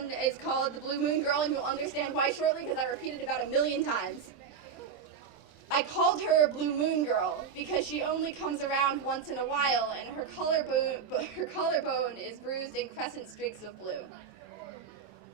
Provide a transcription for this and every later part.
one is called the Blue Moon Girl, and you'll understand why shortly because I repeated it about 1,000,000 times. I called her Blue Moon Girl because she only comes around once in a while, and her collarbone is bruised in crescent streaks of blue.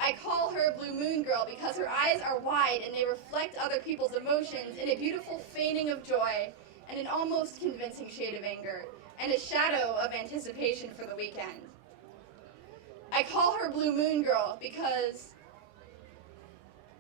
I call her Blue Moon Girl because her eyes are wide and they reflect other people's emotions in a beautiful feigning of joy and an almost convincing shade of anger and a shadow of anticipation for the weekend. I call her Blue Moon Girl because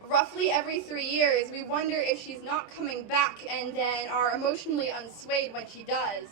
roughly every 3 years we wonder if she's not coming back and then are emotionally unswayed when she does.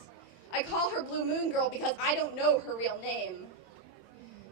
I call her Blue Moon Girl because I don't know her real name.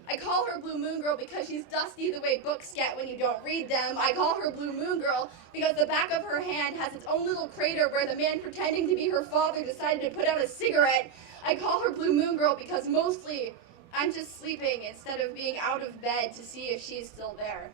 I call her Blue Moon Girl because she's dusty the way books get when you don't read them. I call her Blue Moon Girl because the back of her hand has its own little crater where the man pretending to be her father decided to put out a cigarette. I call her Blue Moon Girl because mostly I'm just sleeping instead of being out of bed to see if she's still there.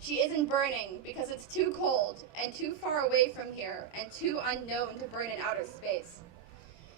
She isn't burning because it's too cold and too far away from here and too unknown to burn in outer space.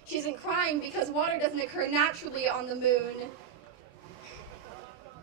She isn't crying because water doesn't occur naturally on the moon.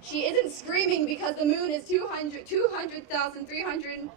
She isn't screaming because the moon is 200,300,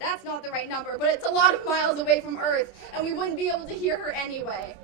that's not the right number, but it's a lot of miles away from Earth, and we wouldn't be able to hear her anyway.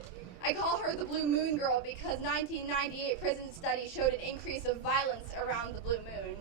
I call her the Blue Moon Girl because 1998 prison study showed an increase of violence around the blue moon.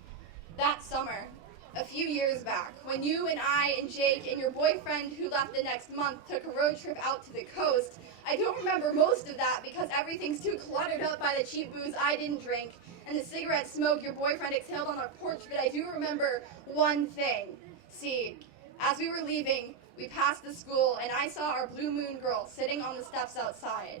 That summer, a few years back, when you and I and Jake and your boyfriend who left the next month took a road trip out to the coast, I don't remember most of that because everything's too cluttered up by the cheap booze I didn't drink and the cigarette smoke your boyfriend exhaled on our porch, but I do remember one thing. See, as we were leaving, we passed the school and I saw our Blue Moon Girl sitting on the steps outside.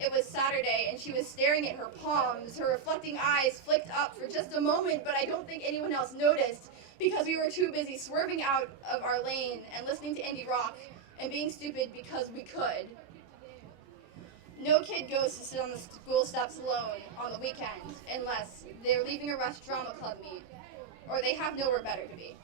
It was Saturday and she was staring at her palms. Her reflecting eyes flicked up for just a moment, but I don't think anyone else noticed because we were too busy swerving out of our lane and listening to indie rock and being stupid because we could. No kid goes to sit on the school steps alone on the weekend unless they're leaving a Rush Drama Club meet or they have nowhere better to be.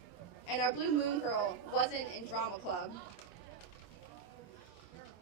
And our Blue Moon Girl wasn't in drama club.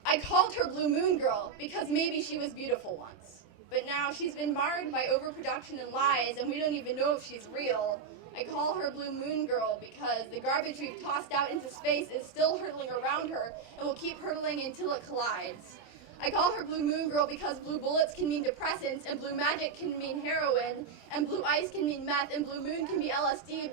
I called her Blue Moon Girl because maybe she was beautiful once, but now she's been marred by overproduction and lies and we don't even know if she's real. I call her Blue Moon Girl because the garbage we've tossed out into space is still hurtling around her and will keep hurtling until it collides. I call her Blue Moon Girl because blue bullets can mean depressants, and blue magic can mean heroin, and blue ice can mean meth, and blue moon can be LSD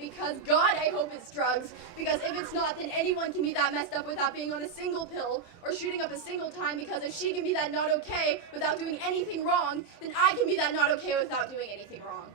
because, God, I hope it's drugs, because if it's not, then anyone can be that messed up without being on a single pill or shooting up a single time, because if she can be that not okay without doing anything wrong, then I can be that not okay without doing anything wrong.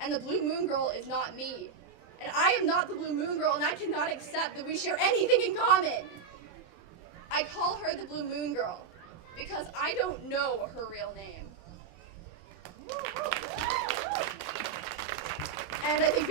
And the Blue Moon Girl is not me. And I am not the Blue Moon Girl, and I cannot accept that we share anything in common. I call her the Blue Moon Girl because I don't know her real name. And I think